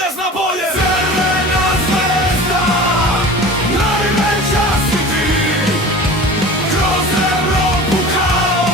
bolje zna bolje. Crvena zvezda, najveća si ti, kroz Evropu kao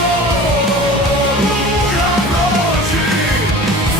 oluja prođi.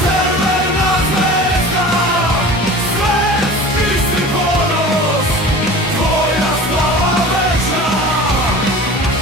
Crvena zvezda, svetski si ponos, tvoja slava večna,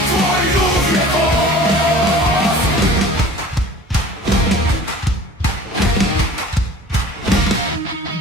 tvoj duh je kos.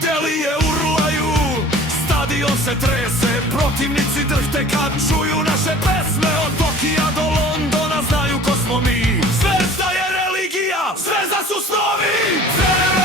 Delije urlaju, stadion se trese, protivnici drhte kad čuju naše pesme. Od Tokija do Londona znaju ko smo mi. Zvezda je religija, zvezda su snovi.